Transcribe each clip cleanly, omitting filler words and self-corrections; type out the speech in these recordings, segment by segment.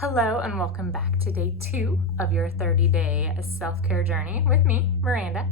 Hello and welcome back to day 2 of your 30-day self-care journey with me, Miranda.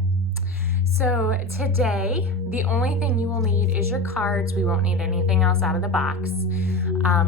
So today, the only thing you will need is your cards. We won't need anything else out of the box.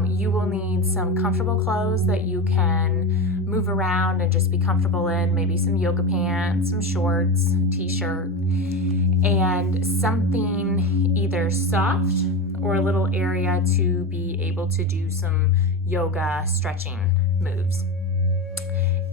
You will need some comfortable clothes that you can move around and just be comfortable in, maybe some yoga pants, some shorts, t-shirt, and something either soft or a little area to be able to do some yoga stretching moves.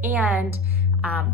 And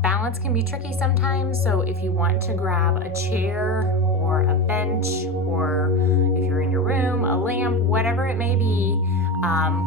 balance can be tricky sometimes, so if you want to grab a chair or a bench, or if you're in your room, a lamp, whatever it may be,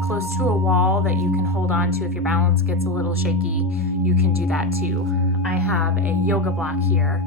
close to a wall that you can hold on to if your balance gets a little shaky, you can do that too. I have a yoga block here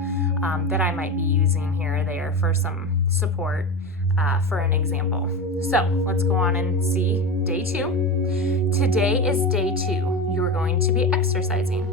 that I might be using here or there for some support. For an example. So let's go on and see day 2. Today is day 2. You are going to be exercising.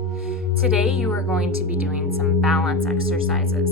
Today you are going to be doing some balance exercises.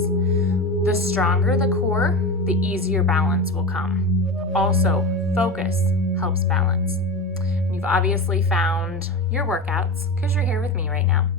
The stronger the core, the easier balance will come. Also, focus helps balance. And you've obviously found your workouts because you're here with me right now.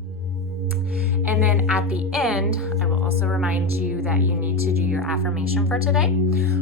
And then at the end, I will also remind you that you need to do your affirmation for today.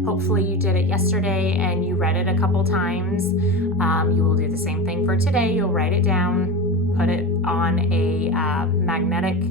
Hopefully you did it yesterday and you read it a couple times. You will do the same thing for today. You'll write it down, put it on a magnetic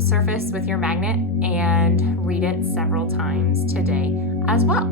surface with your magnet, and read it several times today as well.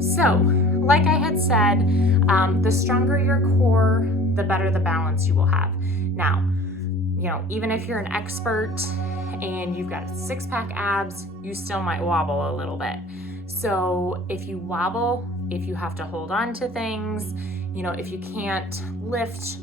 So, like I had said, the stronger your core, the better the balance you will have. Now, even if you're an expert and you've got 6-pack abs, you still might wobble a little bit. So if you wobble, if you have to hold on to things, if you can't lift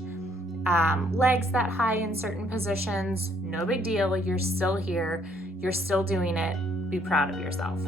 legs that high in certain positions, no big deal. You're still here. You're still doing it. Be proud of yourself.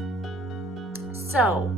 So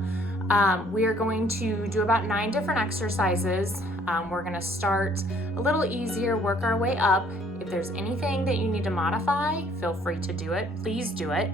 we are going to do about 9 different exercises. We're going to start a little easier, work our way up. If there's anything that you need to modify, feel free to do it. Please do it.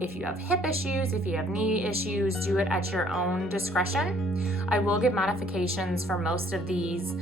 If you have hip issues, if you have knee issues, do it at your own discretion. I will give modifications for most of these,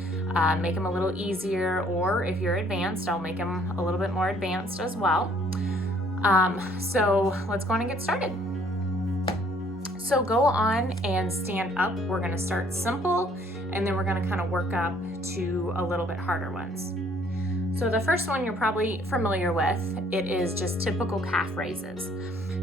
make them a little easier, or if you're advanced, I'll make them a little bit more advanced as well. So let's go on and get started. So go on and stand up. We're going to start simple, and then we're going to kind of work up to a little bit harder ones. So the first one you're probably familiar with. It is just typical calf raises.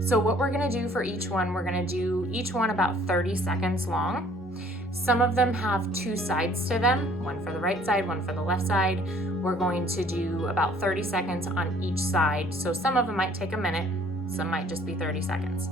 So what we're going to do for each one, we're going to do each one about 30 seconds long. Some of them have 2 sides to them, one for the right side, one for the left side. We're going to do about 30 seconds on each side. So some of them might take a minute, some might just be 30 seconds.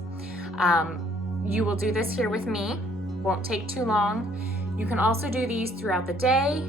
You will do this here with me, won't take too long. You can also do these throughout the day.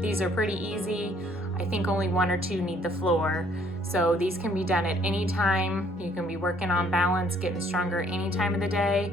These are pretty easy. I think only 1 or 2 need the floor. So these can be done at any time. You can be working on balance, getting stronger any time of the day.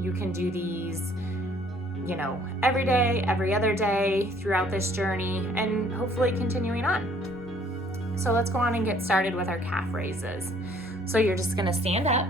You can do these, every day, every other day throughout this journey, and hopefully continuing on. So let's go on and get started with our calf raises. So you're just gonna stand up,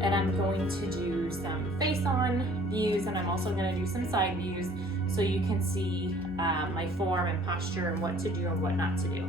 and I'm going to do some face-on views, and I'm also going to do some side views so you can see my form and posture and what to do and what not to do.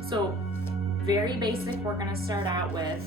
So very basic, we're going to start out with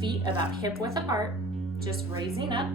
feet about hip width apart, just raising up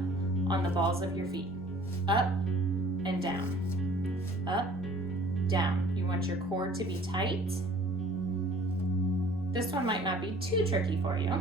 on the balls of your feet. Up and down. Up, down. You want your core to be tight. This one might not be too tricky for you.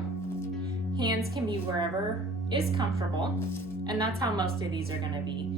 Hands can be wherever is comfortable, and that's how most of these are going to be.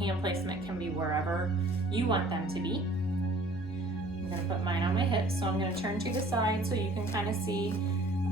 Hand placement can be wherever you want them to be. I'm going to put mine on my hips, so I'm going to turn to the side so you can kind of see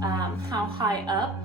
how high up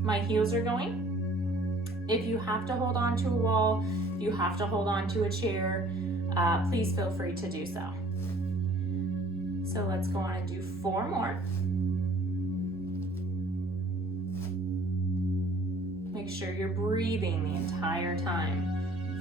my heels are going. If you have to hold on to a wall, if you have to hold on to a chair, please feel free to do so. So let's go on and do 4 more. Make sure you're breathing the entire time.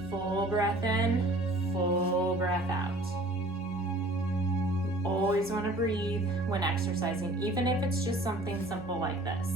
Full breath in, full breath out. You always want to breathe when exercising, even if it's just something simple like this.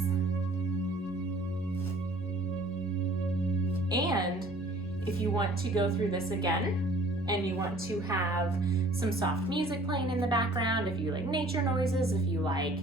And if you want to go through this again and you want to have some soft music playing in the background, if you like nature noises, if you like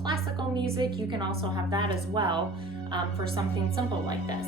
classical music, you can also have that as well for something simple like this,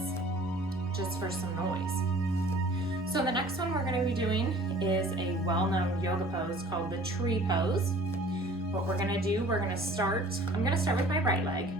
just for some noise. So the next one we're going to be doing is a well-known yoga pose called the tree pose. What we're going to do, I'm going to start with my right leg,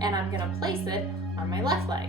and I'm going to place it on my left leg.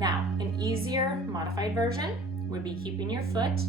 Now, an easier modified version would be keeping your foot,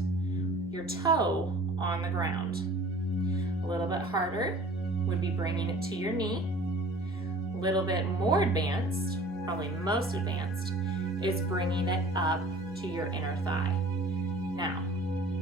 your toe on the ground. A little bit harder would be bringing it to your knee. A little bit more advanced, probably most advanced, is bringing it up to your inner thigh. Now,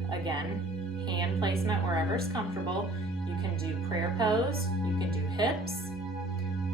again, hand placement wherever's comfortable. You can do prayer pose, you can do hips,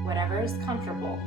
whatever is comfortable.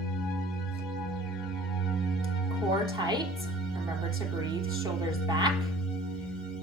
Core tight. Remember to breathe, shoulders back.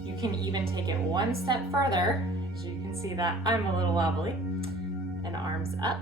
You can even take it one step further. As you can see that I'm a little wobbly. And arms up.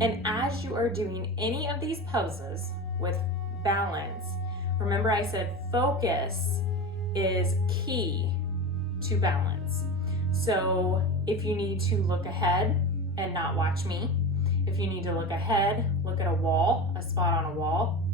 And as you are doing any of these poses with balance, remember I said focus is key to balance. So if you need to look ahead and not watch me, if you need to look ahead, look at a wall, a spot on a wall.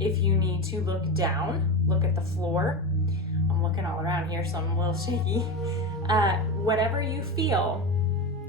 If you need to look down, look at the floor. I'm looking all around here, so I'm a little shaky. Whatever you feel,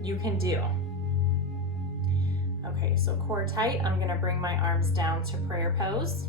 you can do. Okay, so core tight. I'm gonna bring my arms down to prayer pose.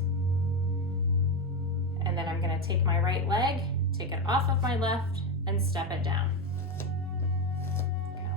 And then I'm gonna take my right leg, take it off of my left, and step it down.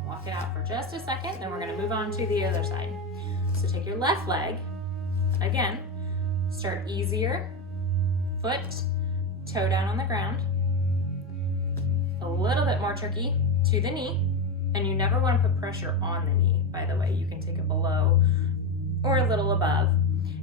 Walk it out for just a second, then we're going to move on to the other side. So take your left leg, again, start easier, foot, toe down on the ground, a little bit more tricky to the knee, and you never want to put pressure on the knee, by the way. You can take it below or a little above.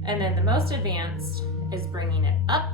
And then the most advanced is bringing it up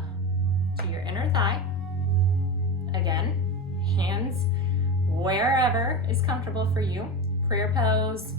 to your inner thigh. Again, hands wherever is comfortable for you. Prayer pose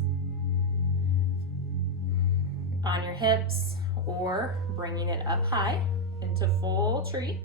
on your hips or bringing it up high into full tree.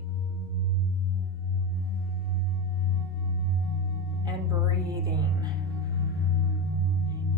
And breathing.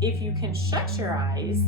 If you can shut your eyes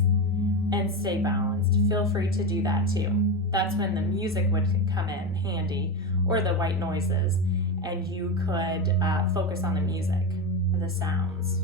and stay balanced, feel free to do that too. That's when the music would come in handy, or the white noises. And you could focus on the music, the sounds.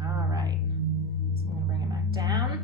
All right, so I'm gonna bring it back down,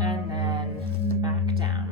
and then back down.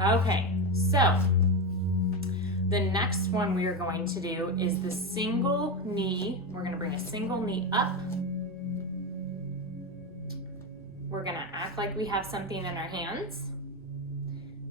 Okay, so the next one we are going to do is the single knee. We're going to bring a single knee up. We're going to act like we have something in our hands,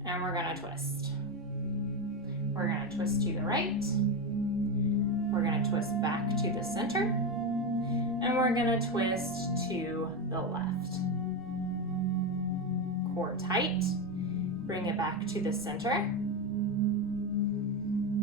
and we're going to twist. We're going to twist to the right. We're going to twist back to the center, and we're going to twist to the left. Core tight. Bring it back to the center.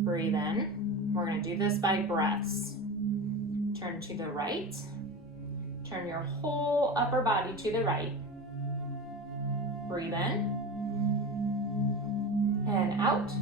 Breathe in. We're going to do this by breaths. Turn to the right. Turn your whole upper body to the right. Breathe in. And out.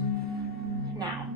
Now,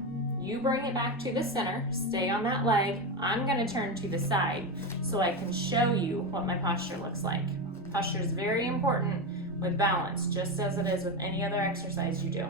you bring it back to the center. Stay on that leg. I'm going to turn to the side so I can show you what my posture looks like. Posture is very important with balance, just as it is with any other exercise you do.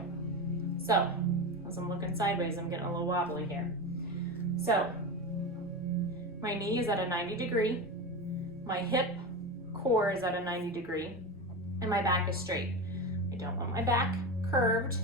So, as I'm looking sideways, I'm getting a little wobbly here. So, my knee is at a 90 degree, my hip core is at a 90 degree, and my back is straight. I don't want my back curved,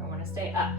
I want to stay up.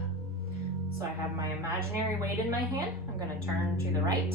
So I have my imaginary weight in my hand. I'm going to turn to the right,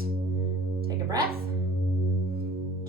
take a breath,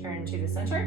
turn to the center,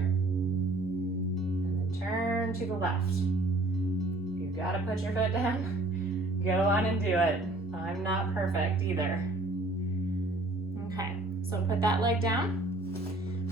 and then turn to the left. You've got to put your foot down. Go on and do it. I'm not perfect either. Okay, so put that leg down.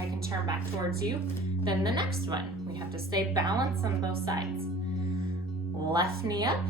I can turn back towards you. Then the next one, we have to stay balanced on both sides. Left knee up,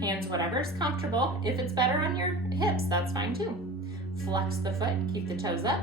Hands whatever's comfortable. If it's better on your hips, that's fine too. Flex the foot, keep the toes up.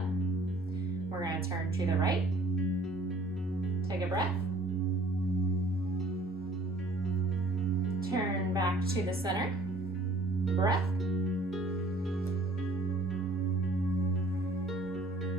We're gonna turn to the right. Take a breath. Turn back to the center. Breath.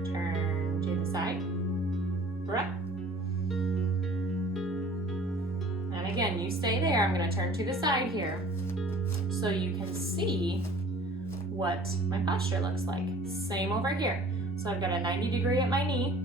Turn to the side. Breath. And again, you stay there. I'm gonna turn to the side here so you can see what my posture looks like. Same over here. So I've got a 90 degree at my knee,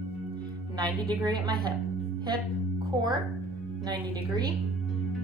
90 degree at my hip. Hip, core, 90 degree,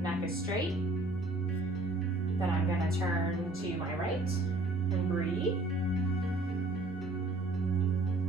neck is straight. Then I'm gonna turn to my right and breathe.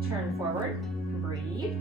Turn forward, breathe.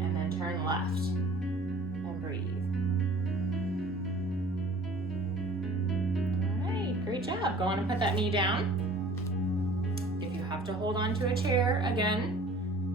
And then turn left and breathe. All right, great job. Go on and put that knee down. If you have to hold on to a chair, again,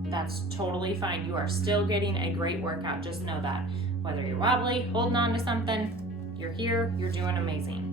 that's totally fine. You are still getting a great workout, just know that. Whether you're wobbly, holding on to something, you're here, you're doing amazing.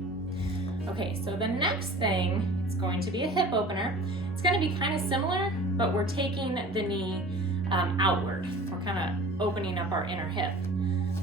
Okay, so the next thing is going to be a hip opener. It's gonna be kind of similar, but we're taking the knee outward. We're kind of opening up our inner hip.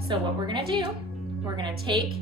So what we're gonna do, we're gonna take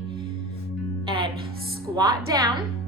and squat down,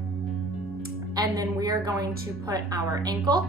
and then we are going to put our ankle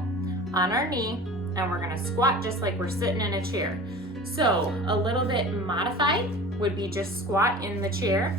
on our knee, and we're gonna squat just like we're sitting in a chair. So a little bit modified would be just squat in the chair.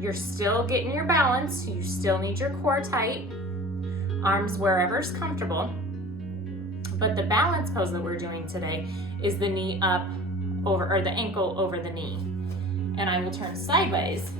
You're still getting your balance. You still need your core tight, arms wherever's comfortable. But the balance pose that we're doing today is the knee up over, or the ankle over the knee. And I will turn sideways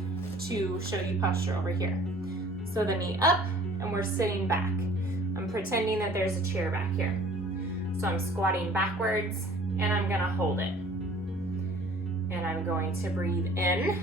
to show you posture over here. So the knee up, and we're sitting back. I'm pretending that there's a chair back here. So I'm squatting backwards, and I'm gonna hold it. And I'm going to breathe in,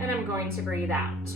and I'm going to breathe out.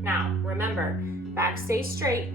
Now, remember, back stays straight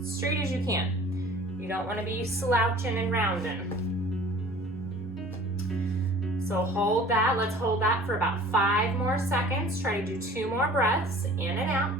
as you can. You don't wanna be slouching and rounding. So hold that, let's hold that for about 5 more seconds. Try to do 2 more breaths, in and out.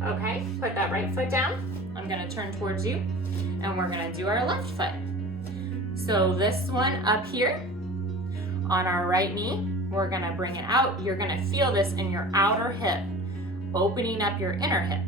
Okay, put that right foot down. I'm gonna turn towards you, and we're gonna do our left foot. So this one up here on our right knee, we're gonna bring it out. You're gonna feel this in your outer hip, opening up your inner hip.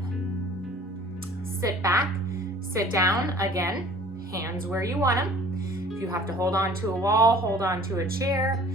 Sit back, sit down, again, hands where you want them. If you have to hold on to a wall, hold on to a chair,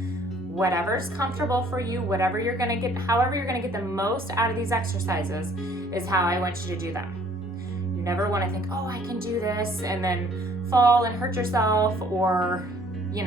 whatever's comfortable for you, whatever you're gonna get, however you're gonna get the most out of these exercises is how I want you to do them. You never wanna think, oh, I can do this, and then fall and hurt yourself, or, you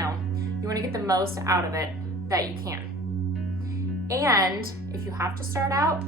wanna get the most out of it that you can. And if you have to start out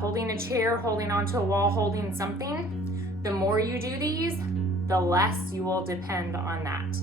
holding a chair, holding onto a wall, holding something, the more you do these, the less you will depend on that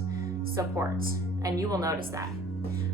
support, and you will notice that.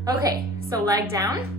Okay, so leg down.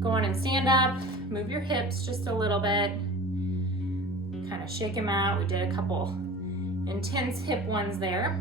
Go on and stand up, move your hips just a little bit, kind of shake them out. We did a couple intense hip ones there.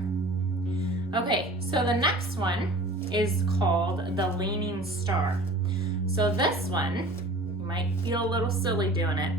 Okay, so the next one is called the leaning star. So this one, you might feel a little silly doing it,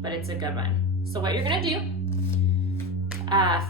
but it's a good one. So what you're gonna do,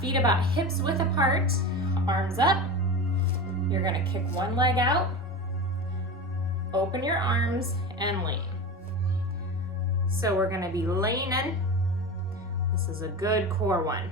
feet about hips width apart, arms up. You're gonna kick one leg out, open your arms, and lean. So we're gonna be leaning. This is a good core one.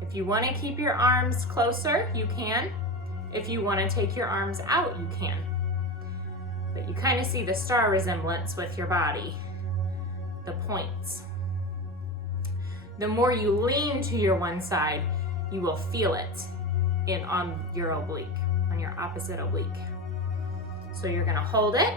If you wanna keep your arms closer, you can. If you wanna take your arms out, you can. But you kind of see the star resemblance with your body, the points. The more you lean to your one side, you will feel it on your oblique, on your opposite oblique. So you're gonna hold it.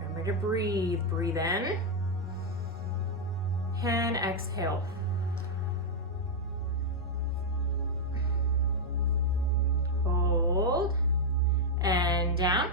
Remember to breathe. Breathe in and exhale. Hold and down.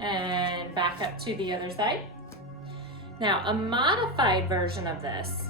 And back up to the other side. Now, a modified version of this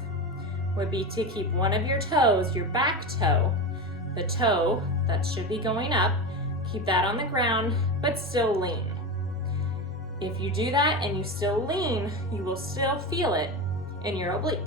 would be to keep one of your toes, your back toe, the toe that should be going up, keep that on the ground, but still lean. If you do that and you still lean, you will still feel it in your oblique.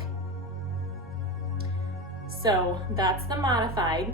So that's the modified.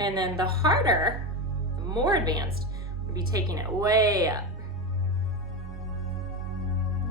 And then the harder, the more advanced, would be taking it way up.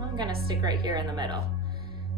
I'm gonna stick right here in the middle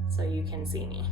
so you can see me.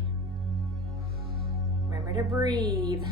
Remember to breathe.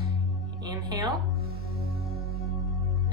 Inhale,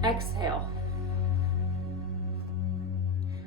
exhale.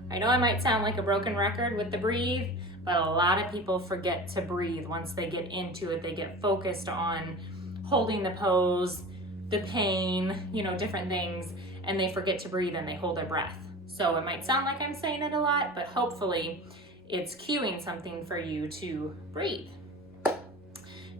I know I might sound like a broken record with the breathe, but a lot of people forget to breathe once they get into it. They get focused on holding the pose, the pain, different things, and they forget to breathe and they hold their breath. So it might sound like I'm saying it a lot, but hopefully it's cueing something for you to breathe.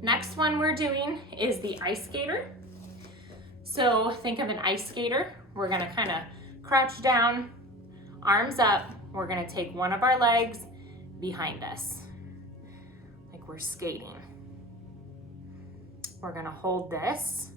Next one we're doing is the ice skater. So think of an ice skater. We're gonna kind of crouch down, arms up. We're gonna take one of our legs behind us, like we're skating. We're gonna hold this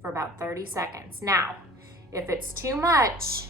for about 30 seconds. Now, if it's too much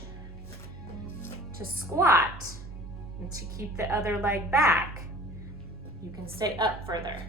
to squat and to keep the other leg back, you can stay up further.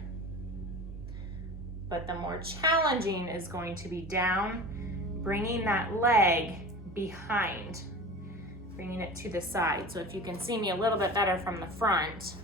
But the more challenging is going to be down, bringing that leg behind, bringing it to the side. So if you can see me a little bit better from the front,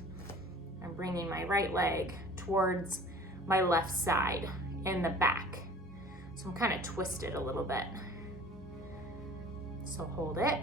I'm bringing my right leg towards my left side in the back. So I'm kind of twisted a little bit. So hold it.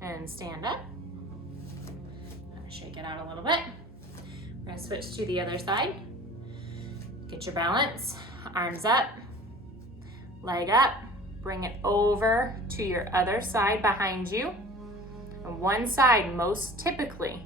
And stand up. I'm gonna shake it out a little bit. We're gonna switch to the other side. Get your balance, arms up, leg up, bring it over to your other side behind you. And one side, most typically,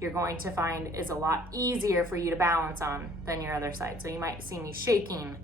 you're going to find is a lot easier for you to balance on than your other side. So you might see me shaking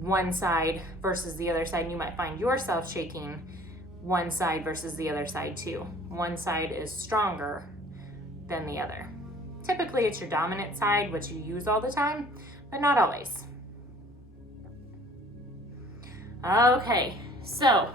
one side versus the other side, and you might find yourself shaking one side versus the other side too. One side is stronger than the other. Typically it's your dominant side, which you use all the time, but not always. Okay, so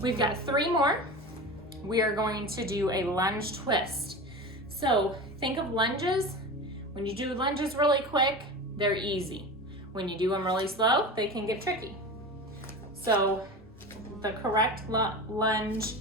we've got 3 more. We are going to do a lunge twist. So think of lunges. When you do lunges really quick, they're easy. When you do them really slow, they can get tricky. So the correct lunge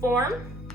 form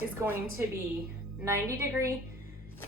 is going to be 90 degree,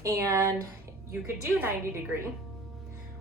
and you could do 90 degree,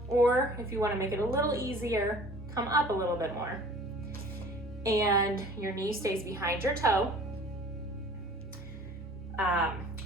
or if you want to make it a little easier, come up a little bit more. And your knee stays behind your toe.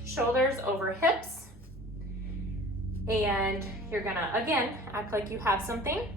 Shoulders over hips. And you're gonna, again, act like you have something.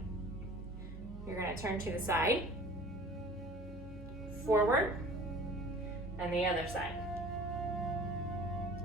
You're gonna turn to the side, forward, and the other side.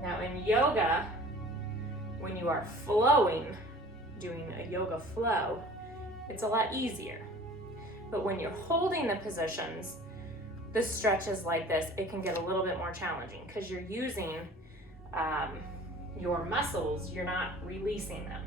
Now in yoga, when you are flowing, doing a yoga flow, it's a lot easier. But when you're holding the positions, the stretches like this, it can get a little bit more challenging because you're using your muscles, you're not releasing them.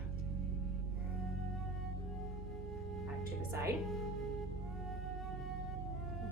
Back to the side.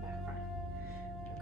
Back front.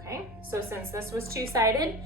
Okay, so since this was two-sided,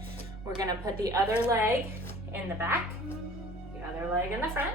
we're gonna put the other leg in the back, the other leg in the front.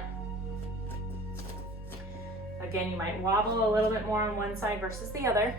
Again, you might wobble a little bit more on one side versus the other.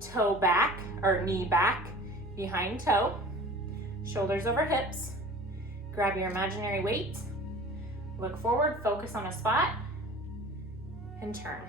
Toe back, or knee back, behind toe. Shoulders over hips. Grab your imaginary weight. Look forward, focus on a spot, and turn.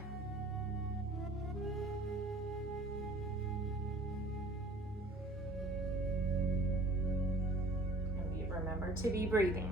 Remember to be breathing.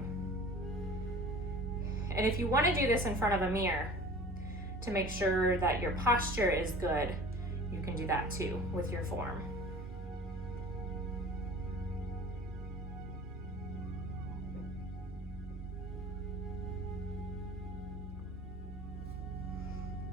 And if you want to do this in front of a mirror to make sure that your posture is good, you can do that too with your form.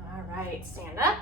All right, stand up.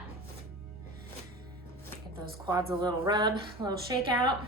Get those quads a little rub, a little shake out.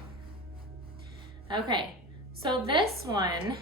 Okay, so this one,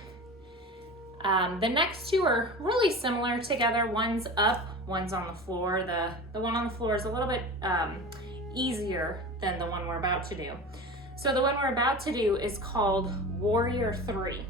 the next two are really similar together. One's up, one's on the floor. The one on the floor is a little bit easier than the one we're about to do. So the one we're about to do is called Warrior 3.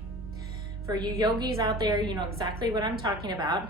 For you yogis out there, you know exactly what I'm talking about.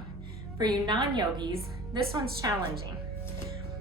For you non-yogis, this one's challenging.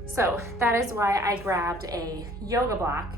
So that is why I grabbed a yoga block.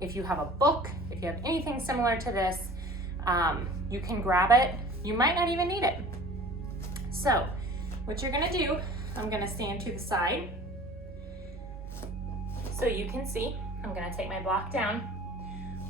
If you have a book, if you have anything similar to this, you can grab it. You might not even need it. So what you're gonna do, I'm gonna stand to the side so you can see. I'm gonna take my block down.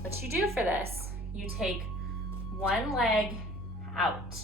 What you do for this, you take one leg out.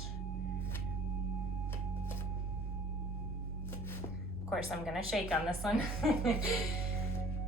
Of course, I'm gonna shake on this one.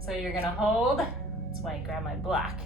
So you're gonna hold, that's why I grab my block.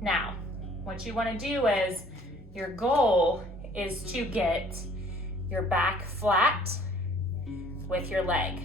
Now, what you wanna do is, your goal is to get your back flat with your leg.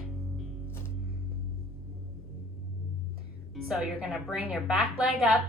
So you're gonna bring your back leg up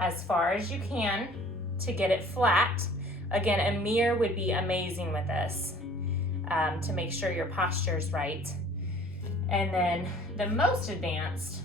as far as you can to get it flat. Again, a mirror would be amazing with this to make sure your posture's right. And then the most advanced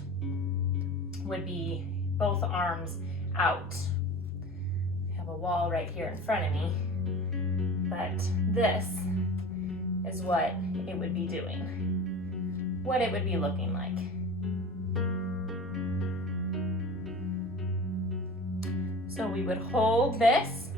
would be both arms out. I have a wall right here in front of me, but this is what it would be doing, what it would be looking like. So we would hold this,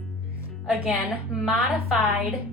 again, modified.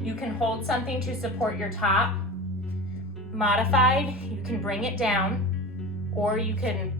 You can hold something to support your top. Modified, you can bring it down, or you can,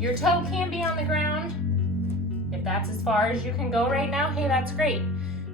your toe can be on the ground. If that's as far as you can go right now, hey, that's great.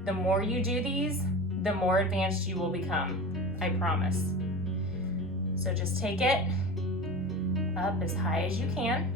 The more you do these, the more advanced you will become, I promise. So just take it up as high as you can.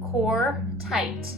Core tight,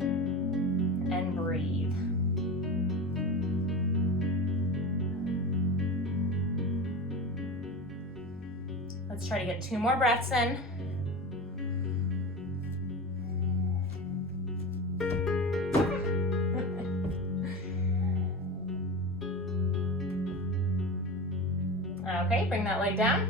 and breathe. Let's try to get 2 more breaths in. Okay, bring that leg down.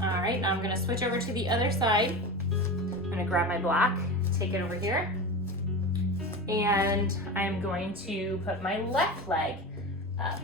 All right, now I'm gonna switch over to the other side. I'm gonna grab my block, take it over here, and I'm going to put my left leg up.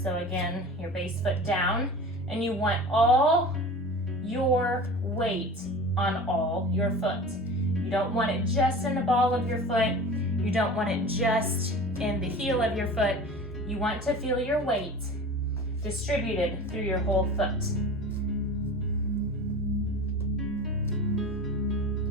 So again, your base foot down, and you want all your weight on all your foot. You don't want it just in the ball of your foot. You don't want it just in the heel of your foot. You want to feel your weight distributed through your whole foot.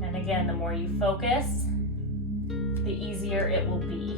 And again, the more you focus, the easier it will be.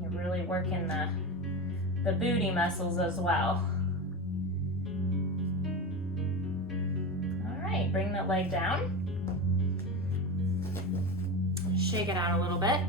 You're really working the booty muscles as well. All right, bring that leg down. Shake it out a little bit.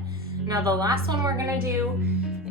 Now the last one we're gonna do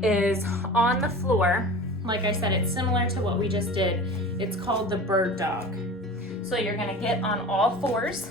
is on the floor. Like I said, it's similar to what we just did. It's called the bird dog. So you're gonna get on all fours,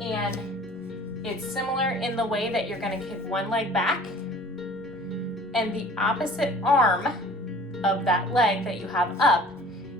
and it's similar in the way that you're gonna kick one leg back, and the opposite arm of that leg that you have up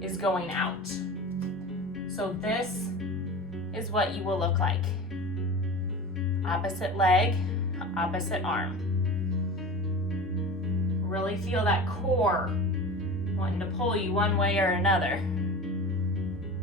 is going out. So this is what you will look like. Opposite leg, opposite arm. Really feel that core wanting to pull you one way or another.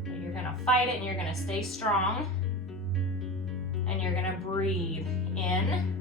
But you're gonna fight it and you're gonna stay strong. And you're gonna breathe in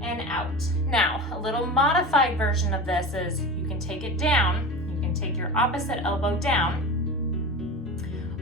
and out. Now, a little modified version of this is you can take it down. You can take your opposite elbow down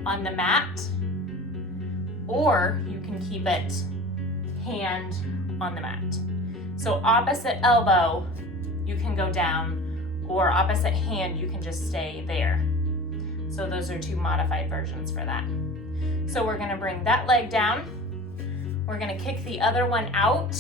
on the mat, or you can keep it hand on the mat. So opposite elbow, you can go down, or opposite hand, you can just stay there. So those are 2 modified versions for that. So we're gonna bring that leg down. We're gonna kick the other one out,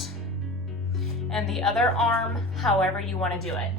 and the other arm however you wanna do it.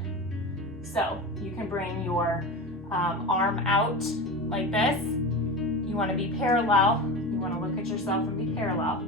So you can bring your arm out like this. You want to be parallel. You want to look at yourself and be parallel.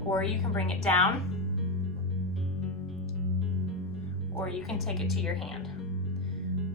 Or you can bring it down. Or you can take it to your hand.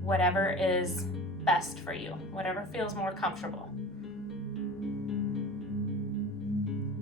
Whatever is best for you, whatever feels more comfortable.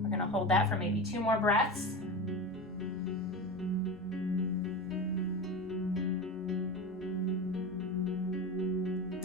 We're gonna hold that for maybe 2 more breaths.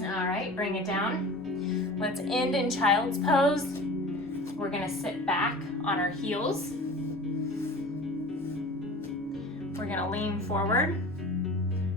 All right, bring it down. Let's end in child's pose. We're gonna sit back on our heels. We're gonna lean forward.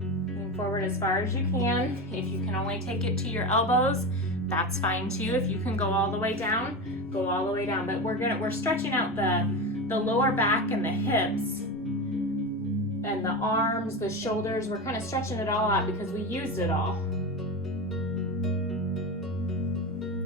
Lean forward as far as you can. If you can only take it to your elbows, that's fine too. If you can go all the way down, go all the way down. But we're stretching out the lower back and the hips and the arms, the shoulders. We're kind of stretching it all out because we used it all.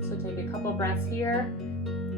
So take a couple breaths here.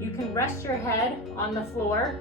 You can rest your head on the floor.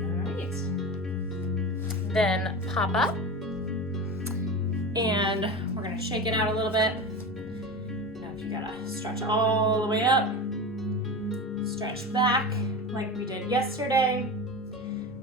All right. Then pop up. And we're gonna shake it out a little bit. Now you gotta stretch all the way up. Stretch back like we did yesterday.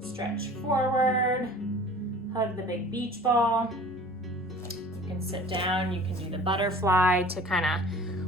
Stretch forward. Hug the big beach ball. You can sit down, you can do the butterfly to kind of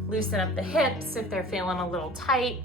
loosen up the hips if they're feeling a little tight.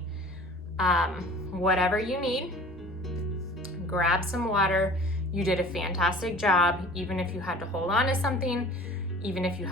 Whatever you need. Grab some water. You did a fantastic job, even if you had to hold on to something, even if you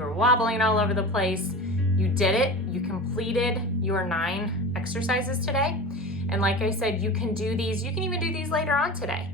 were wobbling all over the place. You did it. You completed your 9 exercises today. And like I said, you can do these, you can even do these later on today.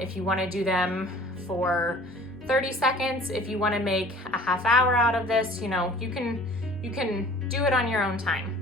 If you want to do them for 30 seconds, if you want to make a half hour out of this, you can do it on your own time.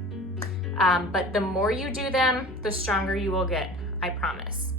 But the more you do them, the stronger you will get, I promise.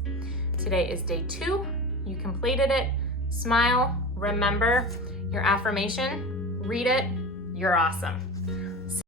Today is day 2. You completed it. Smile. Remember your affirmation. Read it. You're awesome.